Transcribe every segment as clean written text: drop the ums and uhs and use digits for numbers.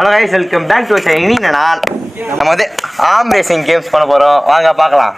Hello guys, welcome back to இன்னைக்கு நாள் நம்ம வந்து ஆர்ம் ரேசிங் கேம்ஸ் பண்ண போறோம். வாங்க பார்க்கலாம்.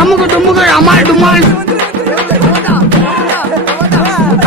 அமுக டுமுக அமால் டுமால்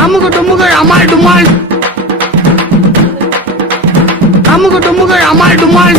அமுக டுமுக அமால் டுமால் அமுக டுமுக அமால் டுமால்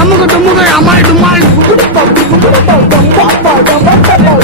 அமுக டுமுக அமால் டுமால்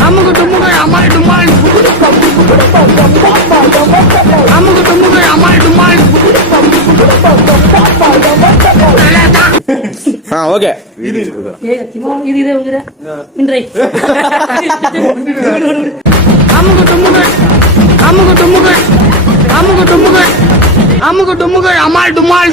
அமுக டுமுக அமால் டுமால் அமுக டுமுக அமால் டுமால். ஓகே, அமுக டுமுக அமுக டுமுக அமுக டுமுக அமுக டுமுக அமால் டுமால்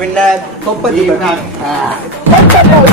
வின்னர்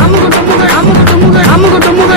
அமுக டுமுக அமுக டுமுக அமுக டுமுக